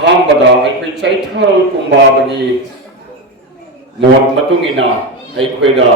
ahambada aikoi chaithal kumbabagi mod matungina aikoida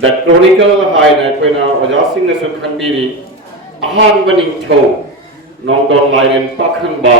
the chronicle haina aikoina ojasing na su khanbiri ahan baning tho nongdon lairen pakhanba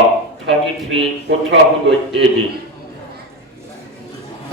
33 putra hundoi AD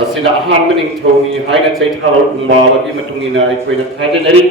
asina ahan baning tho ni haina chaithal kumbabagi matungina aikoina thajanari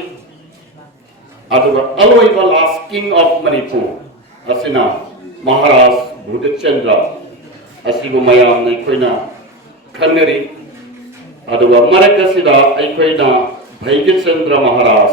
aduga aloiba last king of Manipur asina Maharaj Bhagyachandra asibu mayam na aikoina khanari aduga marakasida aikoina Bhagyachandra Maharaj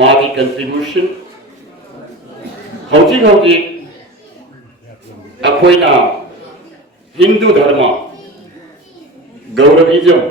magi contribution hauji akoina Hindu dharma Gauravism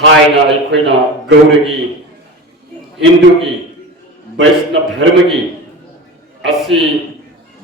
haina aikoina Gauragi Hindu ki Vaishnava dharma ki asi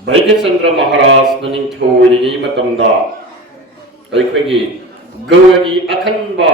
Bhagyachandra Maharaj naning thoi matamda aikoigi Gauragi akhanba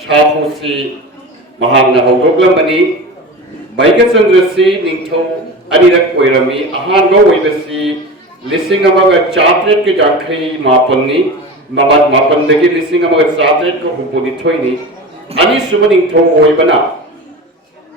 shapusi mahangna hogoklamani Bhagyachandra si ningthau anirak oirami ahanba oibasi lising amaga chatret ke jankhai mapanni mabat mapandagi lising amaga chatret ko hupuni thoini ani suba ningthau oibana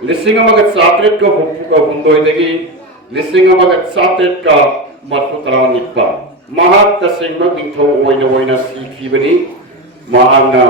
lising amaga chatret ko hupuka hundoidagi lising amaga chatret ka matutara nippa mahak tasengma ningthau oina sikhibani mahangna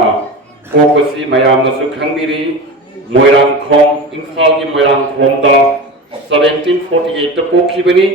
focus mayamna su khangbiri moirang khom imphal gi moirang khom da 1748 ta pokhibani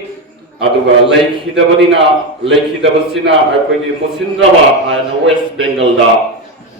aduga leikhidabasina akoi Musindrabad and West Bengal da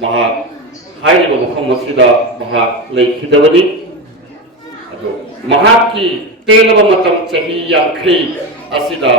mahak hairiba mukham masida mahak leikhidabani adu mahak ki telaba matam chahi yankhai asida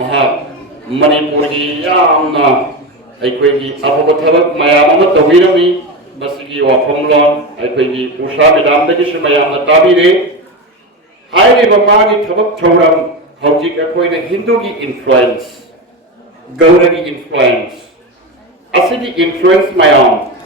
mahak Manipur gi yamna aikoigi afaba thabak mayam ama tawirami masigi wafamlon aikoigi usha medam dagi mayamna tabire hairi bapagi thabak thouram hojik akoina Hindu gi influence Gauragi influence asigi influence mayam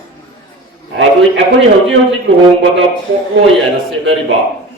adoi akoi hojik luhongbada pokloi ana sedariba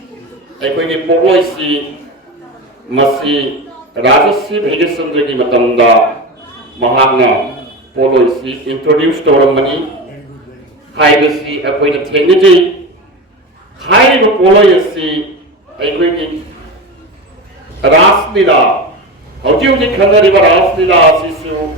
aikoigi pokloi si masi Rajarshi Bhagyachandra ki matamda mahagna policy introduced tauramani haibasi akoina thengnaji haiba policy aikoigi raslila hauji khanari ba raslila asisu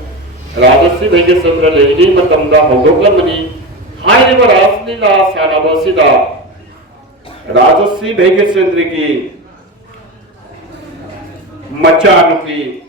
Rajarshi Bhagyachandra legi matamda hogoklamani haiba raslila sanabasida Rajarshi Bhagyachandra ki machanupi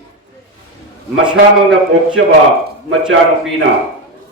mashanona pokchaba machanupina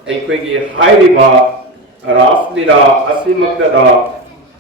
aikoigi hairiba raslila asimakda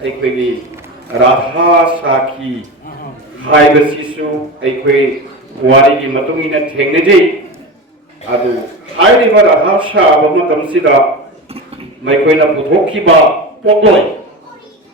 aikoigi radha sakhi haibasisu aikoi wari gi matungina thengneji adu hairiba radha sa bamatamsida maikoina puthokhiba pokloi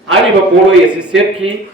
hairiba poloi esi setki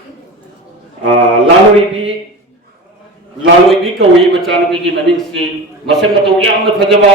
laloi kawi machanupi gi namingsi masam matau yamna phajaba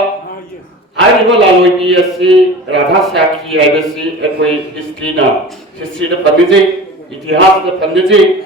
hairiba laloi asi radha sakhi haibasi akoi history da phamije itihas da phamije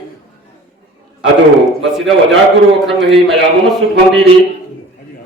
adu masida wajaguru khanghi mayam amasu phambiri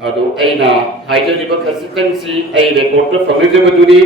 adu aina haijariba khasitansi ai report da phamije baduri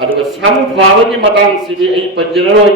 adu sam phawani matang sidi ai panjaroi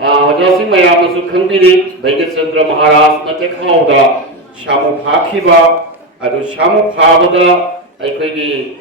wajasi mayam amasu khangbiri Bhagyachandra Maharaj na tekhauda shamu phakhiba adu shamu phabada aikoigi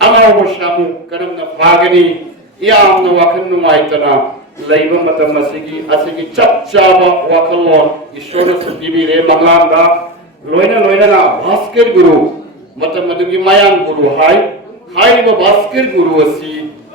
amawo shamu karamna phagani yamna wakhan numaitana leiba matam asigi chap chaba wakhalon ishora sudibire manglanda loina na bhaskar guru matam madugi mayan guru hai ba bhaskar guru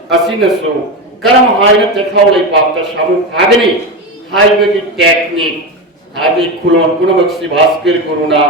asinasu karam haina tekhau lei pakta shamu phagani hai bagi technique adi khulon punabaksi bhaskar guruna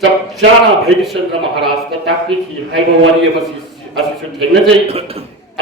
chapchana Bhagyachandra Maharaj ka takiki haiba wari asisu thengnajai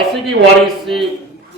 asigi wari si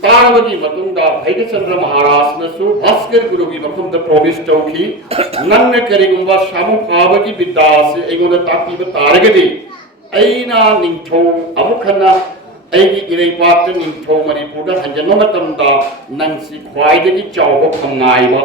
tarwagi matungda Bhagyachandra Maharaj nasu bhaskar guru gi makhumda promise tauki nanne karigumba shamu phabagi bidda se egoda takiba taragadi aina ningthau amukhana aigi irei patta ningthau Manipur da hanjanma matamda nangsi khwaidagi chawba phangai ba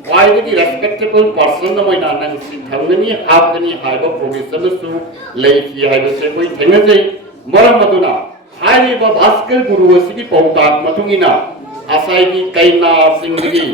स्वाइदगी respectable person मोइना नंग सिंथंगनी हाबगनी हाइबो provision सु लेखी हाइबसे कोई थेंगजै मरम मदुना हाइबा भास्कर गुरु असिगी पौताक मतुंगिना आसाइगी कैना सिंगगी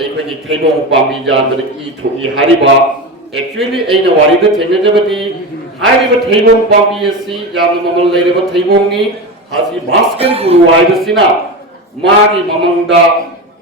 एखोगी थैबों पाबी जानबद ई थोई हारिबा एक्चुअली एना वारिद थेंगजबदी हाइबा थैबों पाबी असि याम ममल लेरबा थैबोंनी हासि भास्कर गुरु हाइबसिना मागी ममंगदा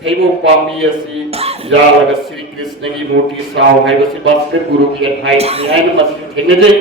थैबों पाबी असि यालगा श्री कृष्ण की मूर्ति साव हाइबसि भास्कर गुरु की एडवाइस नि हाइना मसि थेंगजै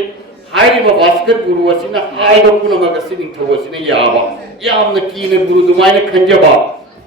हाइरिबा भास्कर गुरु असिना हाइबा पुनमगा सिनिंथौ असिना याबा यामना कीने गुरु दुमाइना खंजबा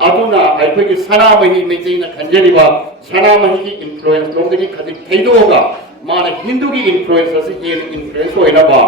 अदुना आइखोगी सनामही मेचैना खंजरिबा सनामही की इन्फ्लुएंस लोगदगी खदिक थैदोगा माना हिंदू की इन्फ्लुएंस असि हेन इन्फ्लुएंस होइनाबा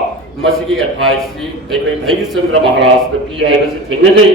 मसिगी एडवाइस सी एखोई भैगचंद्र महाराज द पी हाइबसि थेंगजै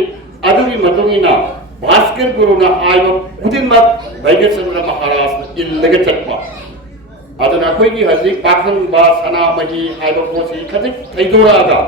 अदुगी मतुंगिना भास्कर गुरुना हाइबा खुदिनमक भैगचंद्र महाराज इल्लगा चटपा अदुना अखोगी हजिक पाखंबा सनामही हाइबा पोसी खदिक थैदोरागा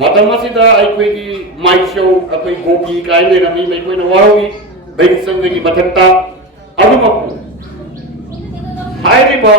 मतमसिदा अखोगी माइशौ अखोई गोपी काय लेरमी मैखोइना वारोगी भैगचंद्रगी मथक्ता अदुमकु हाइरिबा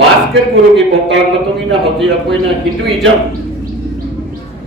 भास्कर गुरुगी पौताक मतुंगिना हजि अखोइना हिंदुइज्म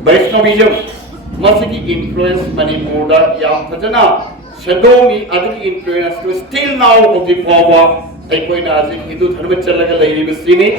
वैष्णविज्म मसिगी इन्फ्लुएंस मणिपुरदा याम फजना सदोमी अदुगी इन्फ्लुएंस टू स्टिल नाउ हजि फावा अखोइना हजि हिंदू धर्म चलगा लेरिबसिनी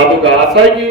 अदुगा आसाइगी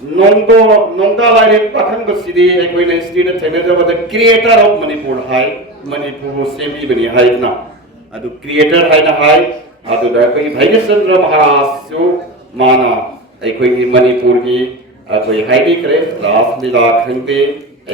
नोंदा लाइने पाखंग बसिदी अखोइना स्टीना थेनेजबद क्रिएटर ऑफ मणिपुर हाय मणिपुर सेमी बनी हाय ना अदु क्रिएटर हाय ना हाय अदु दा कोई भैगचंद्र महाराज सु माना अखोइगी मणिपुर की अखोइ हाइदी करे रास लीला खंदे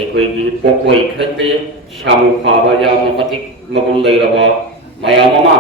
अखोइगी पोकोई खंदे शामु फाबा याम मतिक मगुल लेरबा मयाममा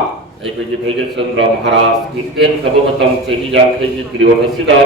अखोइगी भैगचंद्र महाराज की तेन सबमतम सही जानखैगी पिरियड असिदा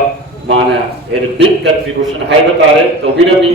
माना एर बिग कंट्रीब्यूशन हाई बतारे तो बिरमी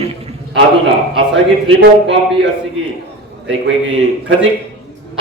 आदुना असागी थेबो पापी असिगी अखोइगी खदिक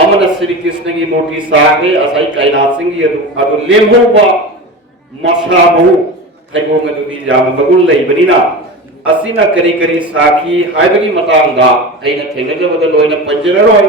अमन श्री कृष्ण की मूर्ति सागे असाई कैलाश सिंह यदु अदु लेमहोबा मसा बहु थैबो मदुदी याम मगुल लेबनिना असिना करी करी साखी हाइबगी मतांगा अइना थेंगजबद लोइना पंजररोय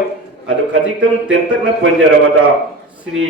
अदु खदिकम तेंतकना पंजरबदा श्री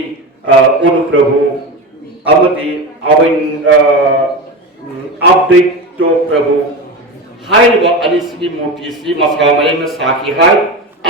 उन प्रभु अमदी अवन अपडेट तो प्रभु हाइबा अनिसगी मूर्ति सी मसामरेंग साखी हाय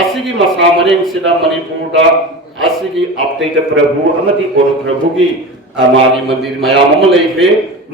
असिगी मसामरेंग सिदा मणिपुरदा असिगी अपडेट प्रभु अमदी उन प्रभु की मागी मंदिर मयाम अम लेबे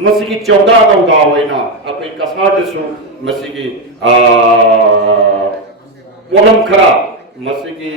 मसिगी 14 गौदा होइना अखोई कसारदसु मसिगी वलम खरा मसिगी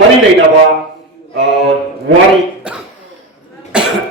मरी लेनाबा वारी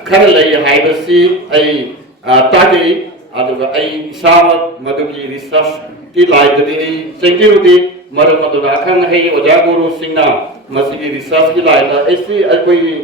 खर लई हाइबसी आई तादे अदुगा आई इसामत मदुगी रिसर्च की लाइददी आई सेंटिरुदी मरम मदुगा खन है ओजा गुरु सिंगना मसिगी रिसर्च की लाइदा ऐसी कोई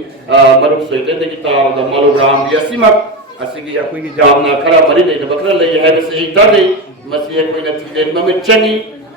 मरुक सैते दगी ता मलुग्राम यसिमक असिगी अखोई जामना खरा मरी लेना बखरा लई हाइबसी एक तादे मसिया कोई न थिलेन मम चनी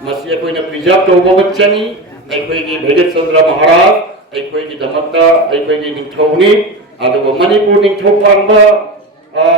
मसिया कोई न प्रिजर्व तो मम चनी अखोई की भैगचंद्र महाराज अखोई की दमकता अखोई की निथौनी अदुगा मणिपुर निथौपांबा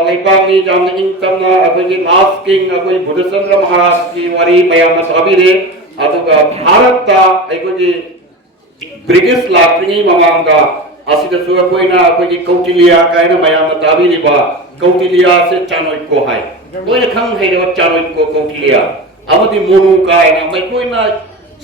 लेपांगी जामना इंतमना अखोई लास्ट किंग अखोई बुद्धचंद्र महाराज की वारी मयाम ताबिरे अदुगा भारतता अखोई ब्रिटिश लाक्रिनी ममांगा असिदसु अखोइना अखोई कौटिल्य कायना मयाम ताबिरिबा कौटिल्य से चाणक्य हाय लोइना खंग हैदबा चाणक्य कौटिल्य अमदि मोनु कायना मैखोइना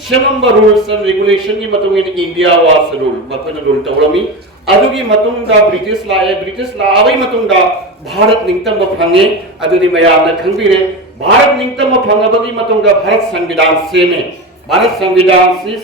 सेमंबा रूल्स एंड रेगुलेशन की मतुंगिन इंडिया वास रूल मखोइना रूल तौरमी अदुगी मतुंगा ब्रिटिश लाबई मतुंगा भारत निंगतम फंगे अदुदी मयामना खंगबिरे भारत निंगतम फंगबगी मतुंगा भारत संविधान सेमे भारत संविधान से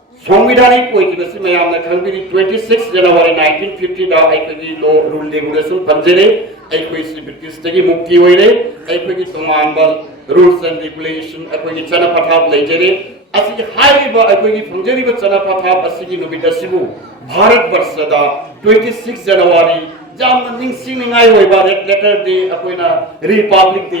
संविधानिक कोइकिबसि मयामना खंगबिरी 26 जनवरी 1950 दा आइकगी लो रूल रेगुलेशन पंजरे आइकोइसि ब्रिटिश तगी मुक्ति होइरे आइकगी तोमानबल रूल्स एंड रेगुलेशन आइकगी चना पठाब लेजरे असिगी हाइबा आइकगी फंजरिबा चना पठाब असिगी नुबिदसिबु भारत वर्षदा 26 जनवरी जामना निंगसिंगाई होइबा रेड लेटर डे अखोइना रिपब्लिक डे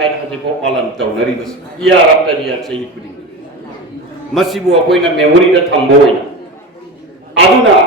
हाइन हजिबो पालन तौनरिबस इया रातरिया चही कुदि मसिबु अखोइना मेमोरी दा थंबो होइना अदुना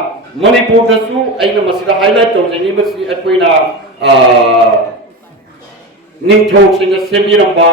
मणिपुर दसु आइना मसिदा हाइलाइट तौजनी मसि अखोइना निंगथौ सिंगा सेमिरंबा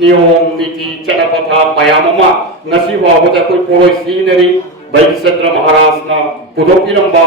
नियम नीति चनापथा मयाममा ngasi wa boda koi poroi sinari Bhagyachandra Maharajna Pudokiramba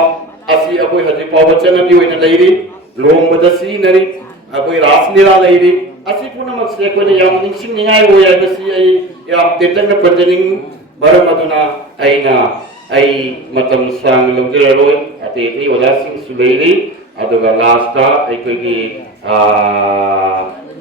Asi Abu Haji Pawachana Yu in a lady, Rome with the scenery, Abu Raslila lady, Asi Punamak Sekuni Yam singing I will see a Titan pertaining Baramaduna Aina. Ai matam sang lugero ati ti wala sing sulei aduga lasta ai kogi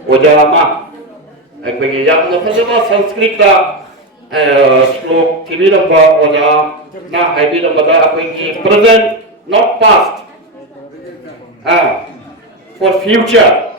ojama ai kogi yam na phajaba sanskrit da slok tibiramba oja na ai biramba da kogi present not past for future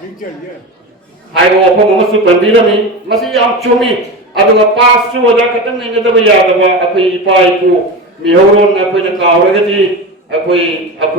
hai wo pho mo su pandilami masi yam chumi aduga past su oja katan nei da ba yadaba apai pai ku Mihorun aku nak kau lagi, aku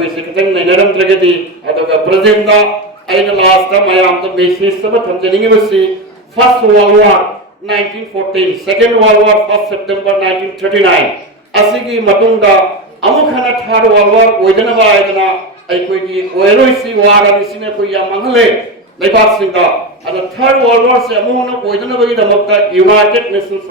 sekarang ni naram lagi, atau present dah, aina last time ayam tu basis sebab macam ni mesti First World War 1914, Second World War 1 September 1939, asigi matung dah, amu khana Third World War, oidana ba aidana, aku ni oeroisi war ada sini aku yang mangle, lepas singa, ada Third World War se amu na oidana bagi dalam United Nations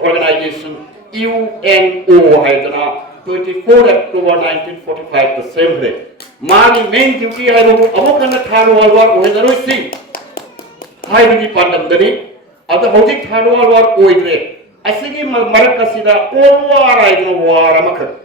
Organization, UNO aidana. 24 October 1945 the same day. Mani main duty hai ro amokana Third World War oidaro si. Hai bagi pandam dani. Ada hoji Third World War oidre. Asigi marakasida all war aidno war amakha.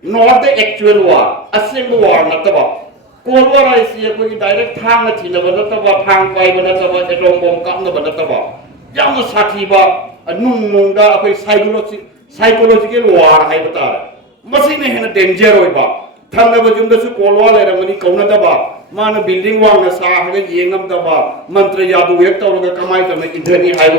Not the actual war. Asing war nataba. Cold War ai si koi direct thang na thina bana taba thang pai bana taba atom bomb kam na bana taba. Yam sathi ba nung nung da koi psychological war hai bata. Masih ni hendak danger oi ba. Thangna bajum da su kolwa le ramani kauna da ba. Mana building wang na sa haga yengam da ba. Mantra yadu ek tau loga kamai ta me indhani hai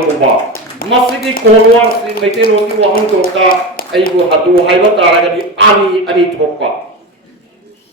lo ba. Masih ki kolwa si mete lo ki wahang toka ai go hadu hai ba ta ra ga ani thokpa.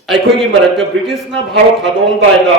Ai khoi ki marak British na Bharat hadong da da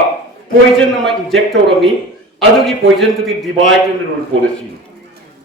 poison na inject rami. Adu ki poison to the divide and rule policy.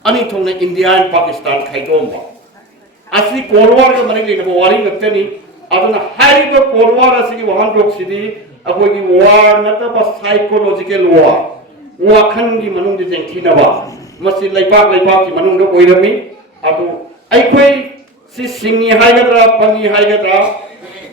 Ani thong na India and Pakistan khai dom ba. Asli Cold War ke mani lina wari ngakte ni aduna hari ko Cold War asli wahan rok sidi apoi ki war nata ba psychological war wakhan di manung di jengthi na ba masi laipak ki manung do oirami atu ai khoi si singhi hai gadra pani hai gadra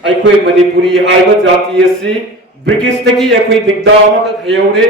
ai khoi manipuri hai ba jati asi British tagi ai khoi digda ma ka heure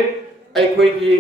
ai khoi ki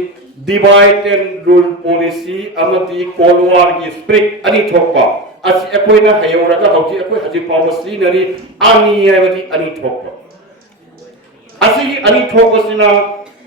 divide and rule policy amati Cold War ki spirit ani thokpa Asi aku ina hayo raga hauji aku haji policy nari ani ayati ani thokpa. Asi ani thokpa sina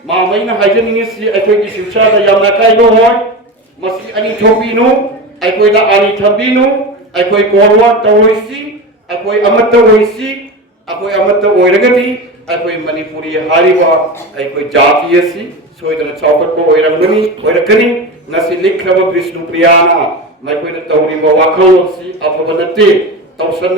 mamai na haji ni si aku ki Silchar da yamna kai no hoy masi ani thopi no aku ina ani thambi no aku Cold War tawoisi aku amat tawoisi aku amat oiragati aku Manipuri hariwa aku jati asi so ida chaukat ko oirangani oirakani nasi likhaba Vishnu Priyana mai koi na tauri ma wakhal si apabanate tausan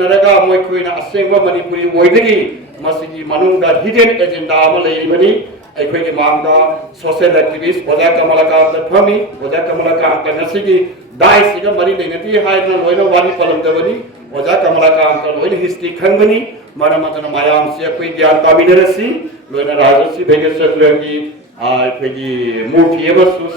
naraga moi koi na asengwa Manipuri oidagi masigi manungda hidden agenda ama leimani ai koi ki mangda social activist oja kamalaka ta phami oja kamalaka ta nasigi dai siga mari leinati haina loina wani palamdabani oja kamalaka ta loina history khangani mana matana mayam se koi gyan taminarasi loina Rajarshi Bhagyachandra ki ai koi ki murti ebasu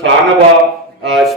sanaba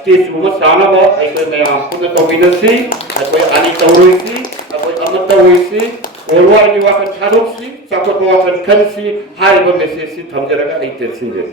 stage rumah sana ba ai koi maya puna tawinasi ai koi ani tawroisi ai koi amat tawroisi olwar ni wakan tharoksi sakot wakan kansi hai ba message si thamjaraga ai tensin